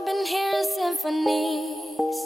I've been hearing symphonies.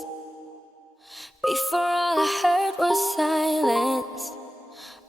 Before all I heard was silence,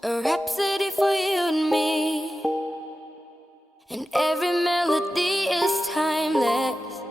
a rhapsody for you and me. And every melody is timeless.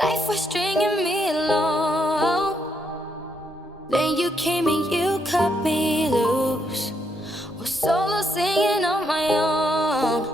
Life was stringing me along. Then you came and you cut me loose. Was solo singing on my own.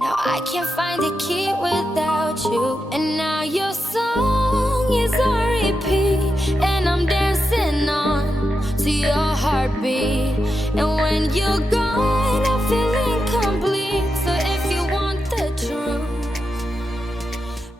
Now I can't find a key without you. And now your song is on repeat, and I'm dancing on to your heartbeat. And when you're gone, I feel incomplete. So if you want the truth,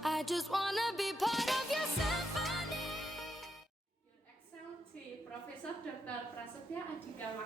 I just wanna be part of your symphony. Your Excellency Professor Dr.rer.nat.Adi Nur,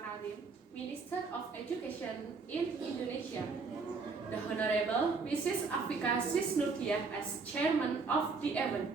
Minister of Education in Indonesia. The Honorable Mrs. Afika Sisnukiah as Chairman of the event.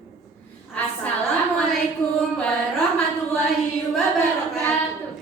Assalamualaikum warahmatullahi wabarakatuh.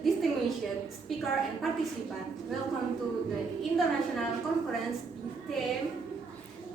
Distinguished speaker and participant, welcome to the International Conference with theme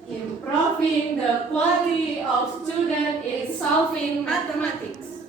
Improving the quality of student in solving Mathematics.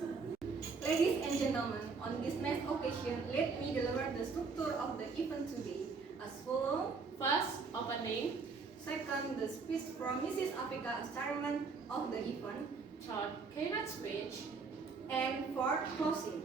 Ladies and gentlemen, on this next occasion, let me deliver the structure of the event today as follows. First, opening. Second, the speech from Mrs. Afika as chairman of the event. Third, keynote speech. And fourth, closing.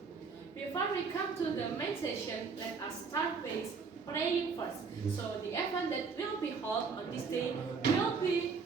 Before we come to the main session, let us start with praying first. So the event that will be held on this day will be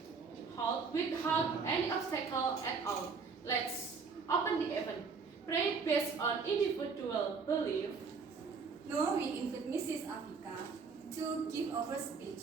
held without any obstacle at all. Let's open the event. Pray based on individual belief. Now we invite Mrs. Afika to give our speech.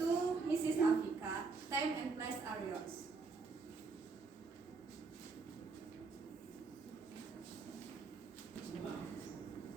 To Mrs. Afika, time and place are yours.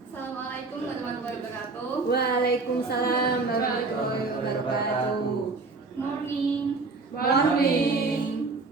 Assalamualaikum warahmatullahi wabarakatuh. Waalaikumsalam warahmatullahi wabarakatuh. Morning. Morning.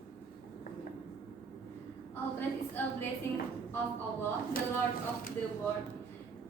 All praise is a blessing of Allah, the Lord of the world,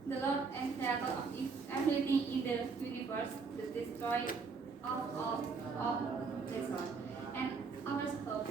the Lord and Creator of everything in the universe, the destroyer of this world, and our hope,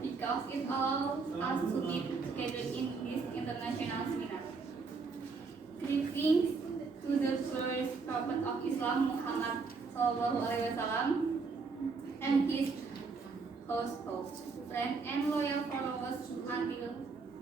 because it allows us to live together in this international seminar. Greetings to the first prophet of Islam, Muhammad SAW, and his household, friends, and loyal followers until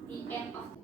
the end of.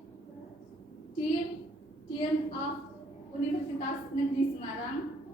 Dean of Universitas Negeri Semarang,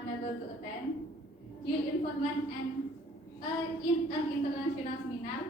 unable to attend. Dear informant and in an international seminar,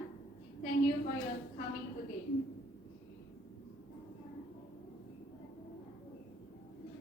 thank you for your coming today.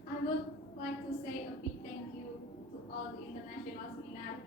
I would like to say a big thank you to all the international seminar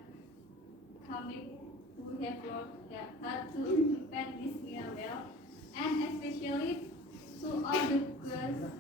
coming who have worked hard to prepare this seminar well, and especially to all the girls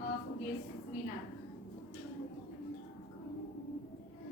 of this seminar.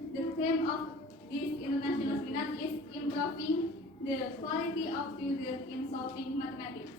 The theme of this international seminar is improving the quality of students in solving mathematics.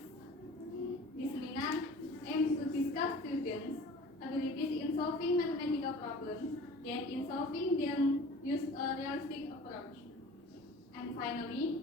This seminar aims to discuss students' abilities in solving mathematical problems, then in solving them use a realistic approach. And finally,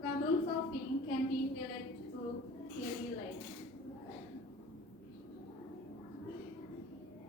problem solving can be related to daily life.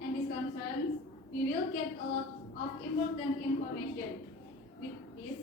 And this concerns, we will get a lot of important information. With this,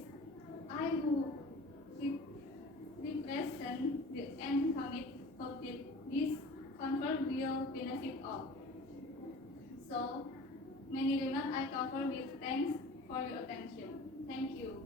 I will represent the end commit hope that this conference will benefit all. So, many remarks I cover with thanks for your attention. Thank you.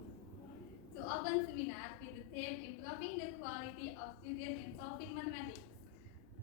To open seminar with the theme Improving the Quality of Students in Solving Mathematics,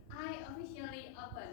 I officially open.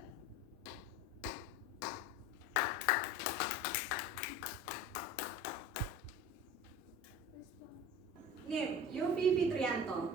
Name, Yofi Fitrianto.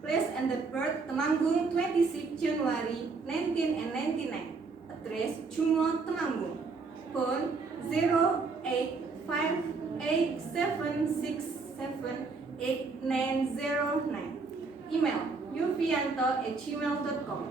Place and the birth, Temanggung, 26 January 1999. Address, Jumo, Temanggung. Phone, 08587678909. Email, yufianto@gmail.com.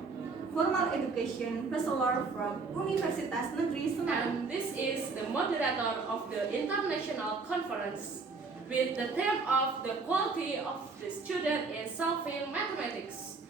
Formal education, bachelor from Universitas Negeri Semarang. And this is the moderator of the International Conference. with the theme of the quality of the student in solving mathematics.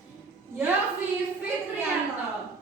Yofi Fitrianto.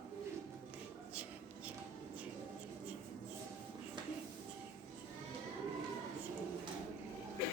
Good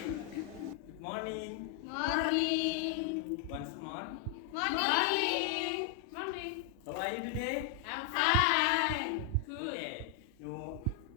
morning. Morning. Once more. Morning. Morning. How are you today? I'm fine. Good. Okay.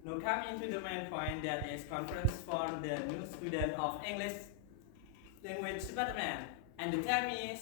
Now come into the main point, that is conference for the new student of English language department. And the theme is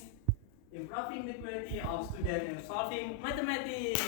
improving the quality of student in solving mathematics.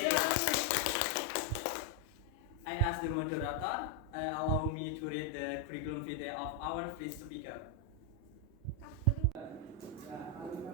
I ask the moderator, allow me to read the curriculum vitae of our first speaker.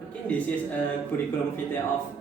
Okay, this is a curriculum vitae of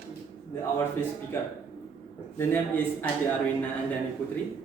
our first speaker. The name is Adi Nur Putri.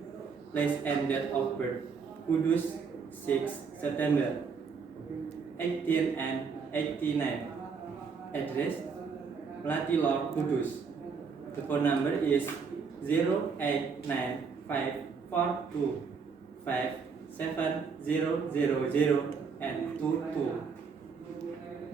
Place and date of birth: Kudus, 6 September 1889. Address: Melati Lor, Kudus. The phone number is 0895425700 and 22.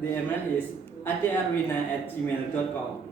The email is Dr.rer.nat.Adi.Nur Cahyono.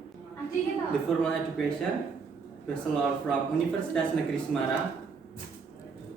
The formal education: Bachelor from Universitas Negeri Semarang,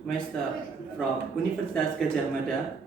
Master from Universitas Gadjah Mada,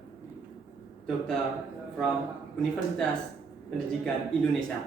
Doctor from Universitas Pendidikan Indonesia.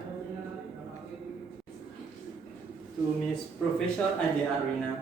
To Miss Professor Adi Nur,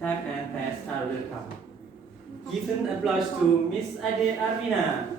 time and test are welcome. Give an applause to Miss Adi Nur.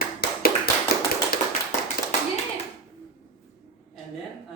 And then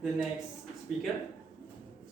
the next speaker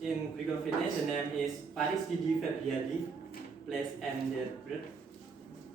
in curriculum vitae, the name is Didi. Place and date birth: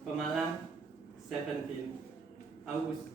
Pemalang, 17 August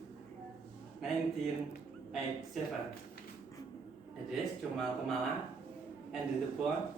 1987. Address: Comal, Pemalang, and the phone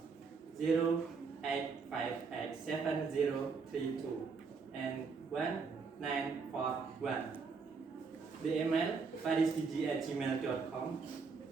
08587032 and 1941. The email farisdidi@gmail.com.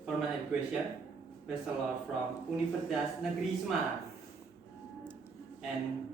Formal education: Bachelor from Universitas Negeri Semarang and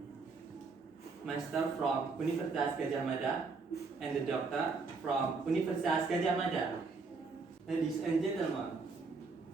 Master from Universitas Gadjah Mada and the Doctor from Universitas Gadjah Mada. Ladies and gentlemen,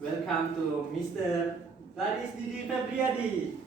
welcome to Mr. Didi Febriadi.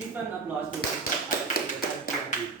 Give an applause to Mr. Febriadi.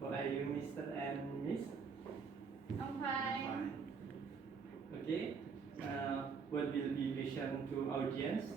How are you, Mr. and Miss? I'm fine. Okay. What will be question to audience?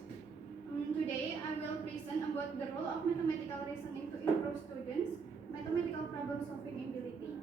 Today I will present about the role of mathematical reasoning to improve students' mathematical problem solving ability.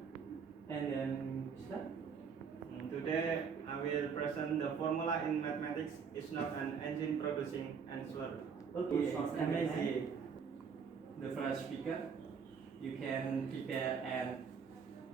And then start. Today I will present the formula in mathematics is not an engine producing answer. Okay, it's amazing. The first speaker, you can prepare and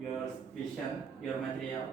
your vision, your material,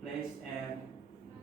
place and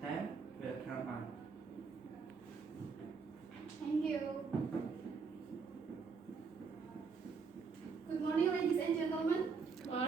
time will come on. Thank you. Good morning, ladies and gentlemen.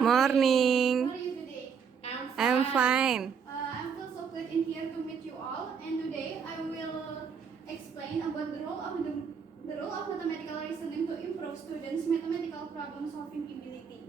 Morning. How are you today? I'm fine. I feel so good in here to meet you all. And today I will explain about the role of mathematical reasoning to improve students' mathematical problem solving ability.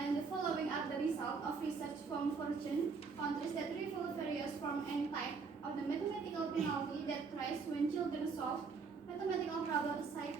And the following are the result of research from fortune countries that reveal various form and type of the mathematical penalty that rise when children solve mathematical problems by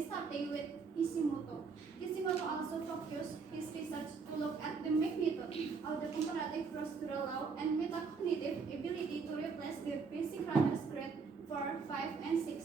starting with Kishimoto. Kishimoto also focused his research to look at the magnitude of the comparative procedural law and metacognitive ability to replace the basic runners grade 4, 5, and 6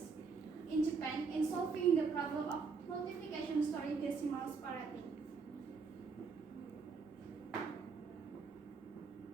in Japan in solving the problem of multiplication story decimal parity.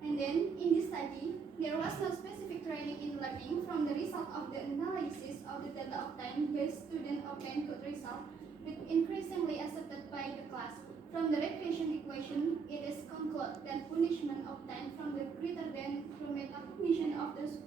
And then, in this study, there was no specific training in learning. From the result of the analysis of the data obtained by students obtained good result, with increasingly accepted by the class. From the regression equation, it is concluded that punishment obtained from the greater than through metacognition of those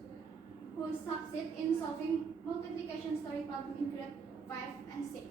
who succeed in solving multiplication story problem in grade 5 and 6.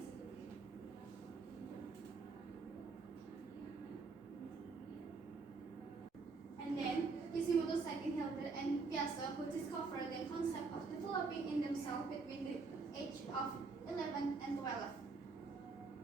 and Piazza, who discovered the concept of developing in themselves between the age of 11 and 12.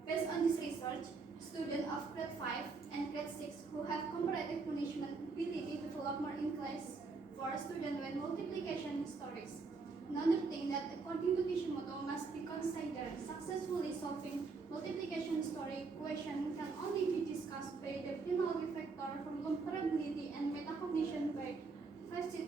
Based on this research, students of grade 5 and grade 6 who have comparative punishment ability develop more in class for students when multiplication stories. Another thing that according to Kishimoto must be considered, successfully solving multiplication story question can only be discussed by the penalty factor from comparability and metacognition by 52%.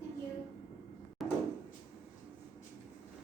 Thank you.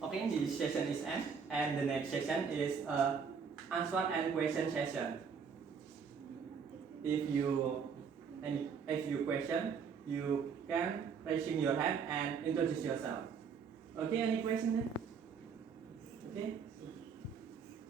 Okay, this session is end, and the next session is answer and question session. If you question, you can raising your hand and introduce yourself. Okay, any question then? Okay,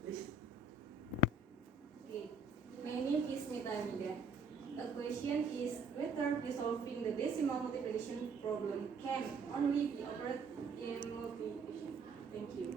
please. Okay. My name is M.Pd. A question is whether resolving the decimal multiplication problem can only be operated in multiplication. Thank you.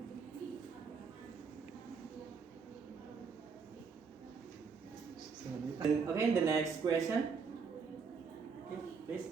Okay, the next question. Okay, please.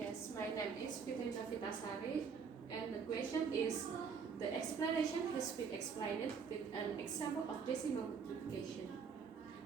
Yes, my name is Sari, and the question is: the explanation has been explained with an example of decimal multiplication.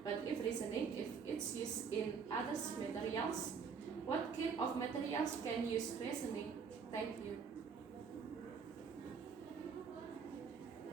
But if reasoning, if it's used in other materials, what kind of materials can use reasoning? Thank you.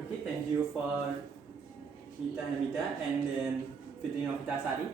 Okay, thank you for Mita Hamida and then Sari.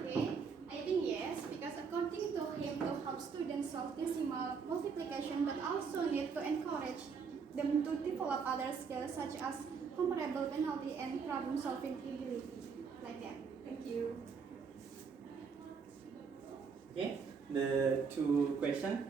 Okay, I think yes, because according to him, to help students solve decimal multiplication, but also need to encourage them to develop other skills such as comparable penalty and problem solving ability, like that. Thank you. Okay, the two questions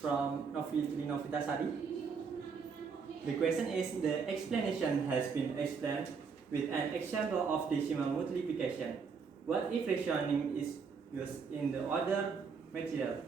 from Novita Sari. The question is: the explanation has been explained with an example of decimal multiplication. What if reasoning is used in the other material?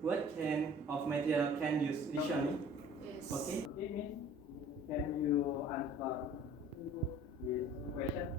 What kind of material can use reasoning? Yes. Okay, Miss, can you answer this question?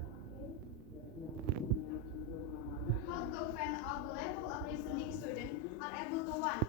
How to find out the level of reasoning students are able to 1.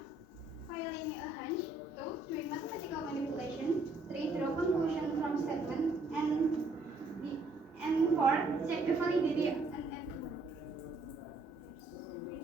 Filing a hunch, 2. Doing mathematical manipulation, 3. Draw conclusion from statement, and 4. Check the validity and argument.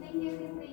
Thank you, Sifri.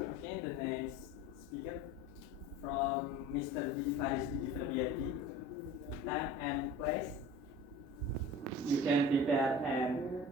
Okay, the next speaker from Mr. Faris Dibuat. Time and place. You can prepare and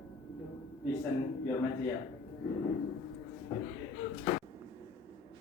listen your material.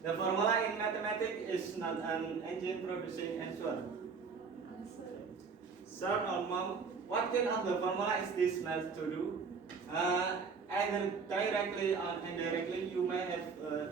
The formula in mathematics is not an engine producing answer. Sir or mom, what kind of the formula is this meant to do? Either directly or indirectly, you may have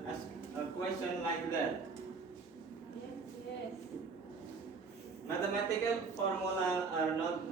asked a question like that. Yes. Mathematical formula are not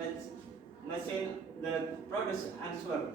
machine that produce answer.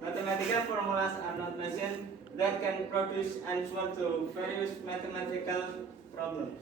Mathematical formulas are not machine that can produce answer to various mathematical problems.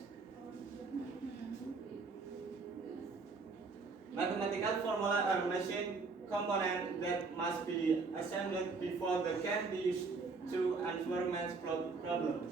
Mathematical formula are machine components that must be assembled before they can be used to answer math problems.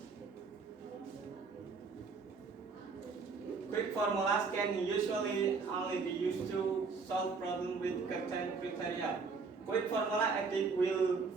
Quick formulas can usually only be used to solve problems with certain criteria. Quick formula addict will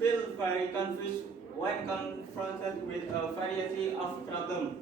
feel very confused when confronted with a variety of problems.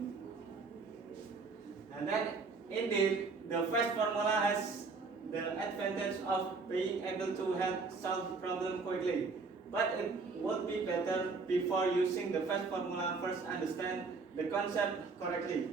And then, indeed, the first formula has the advantage of being able to help solve the problem quickly. But it would be better before using the first formula first understand the concept correctly.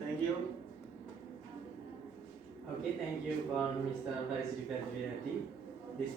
Thank you. Okay, thank you for Mr. Faris Dibuat. This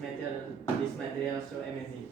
material so amazing.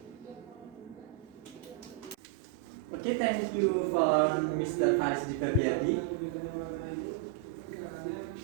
Okay, thank you for Mr. Faris Dibuat.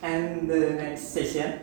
And the next session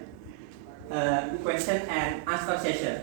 question and answer session.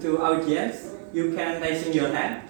To audience, you can raise your hand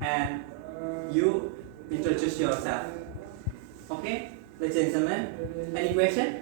and you introduce yourself. Okay, ladies and gentlemen, any question?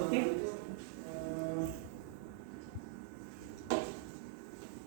Okay.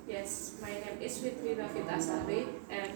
Yes, my name is Fitri David Asari, and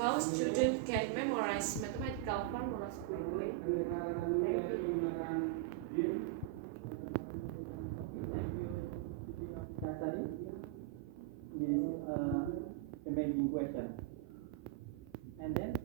how students can memorize mathematical formulas quickly. Asari, this is amazing question. And then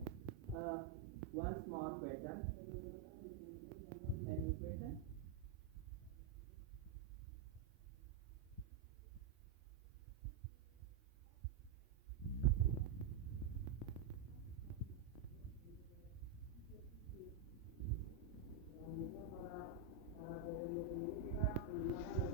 one small question. Any question?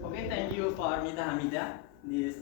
Okay, thank you for Mita Hamida. This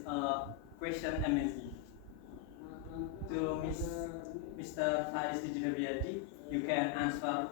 question amazing. To Mr. Faris Dijunabiati, you can answer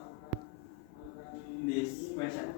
this question.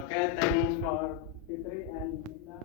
Okay, thanks for Fitri and Nita.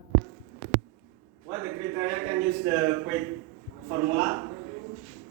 What the criteria can use the quick formula?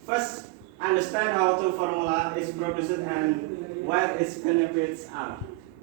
First, understand how the formula is produced and what its benefits are.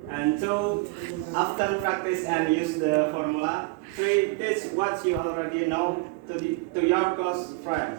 And two, often practice and use the formula. Three, teach what you already know to your close friends.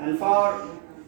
And four,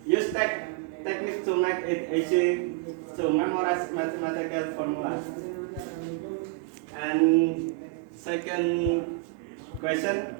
use techniques to make it easy to memorize mathematical formulas. And second question,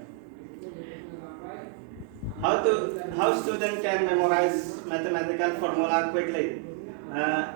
how student can memorize mathematical formula quickly?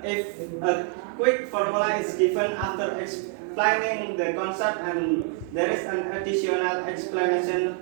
If a quick formula is given after explaining the concept and there is an additional explanation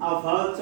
of how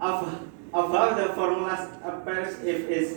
the formula appears if it's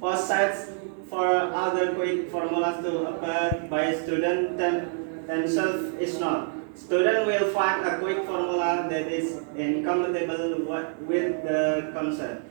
both sides for other quick formulas to appear by student themselves is not. Student will find a quick formula that is incompatible with the concept.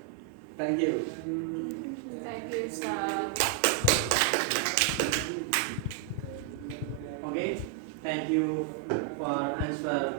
Thank you. Thank you, sir. Okay, thank you for answer,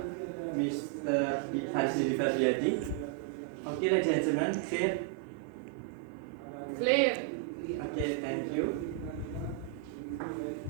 Mr. Haji Difasyati. Okay, ladies and gentlemen, clear? Clear. Okay, thank you.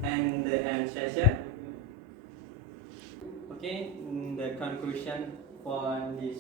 And the end session. Okay, the conclusion for this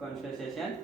conversation.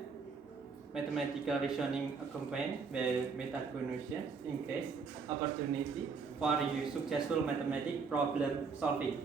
Mathematical reasoning accompanied by metacognition increase opportunity for you successful mathematical problem solving.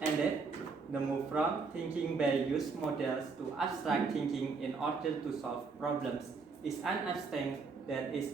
And then the move from thinking by use models to abstract thinking in order to solve problems is an understanding that is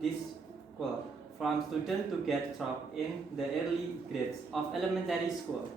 difficult from students to get taught in the early grades of elementary school.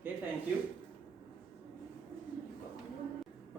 Okay, thank you.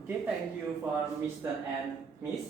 Okay, thank you for Mr. and Miss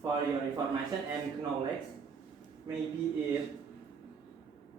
for your information and knowledge. Maybe it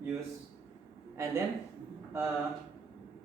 use and then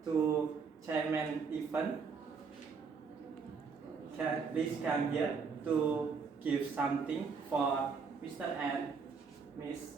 to chairman event, please come here to give something for Mr. and Miss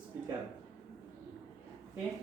speaker. Okay,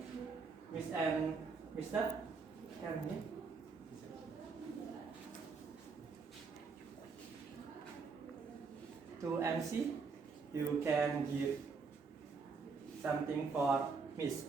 Miss and Mr. come here. To MC, you can give something for Miss.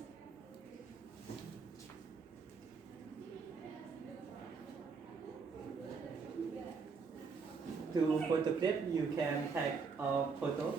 To photograph, you can take a photo.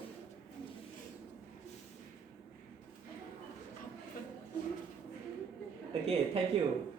Okay, thank you.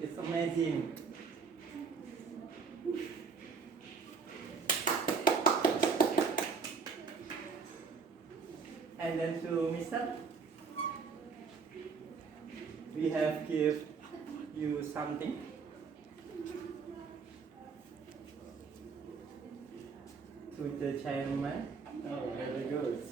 It's amazing. And then to Mr. We have give you something. To the chairman. Oh, very good.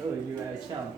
Oh, you are charmed.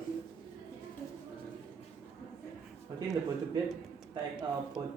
Okay, the photograph. Take a photo.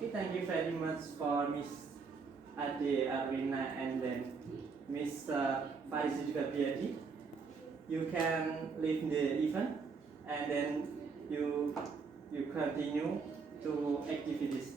Okay, thank you very much for Miss Ade Arwina and then Miss Farisi juga Biadi. You can leave the event and then you continue to activities.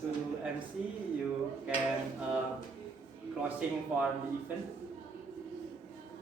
To MC, you can closing for the event.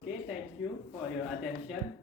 Okay, thank you for your attention.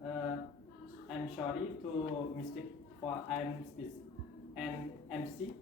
I'm sorry to mistake for I'm speech and MC.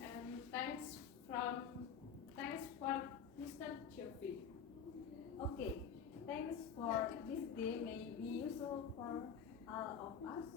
And thanks for Mr. Jovi. Okay, thanks for this day may be useful for all of us.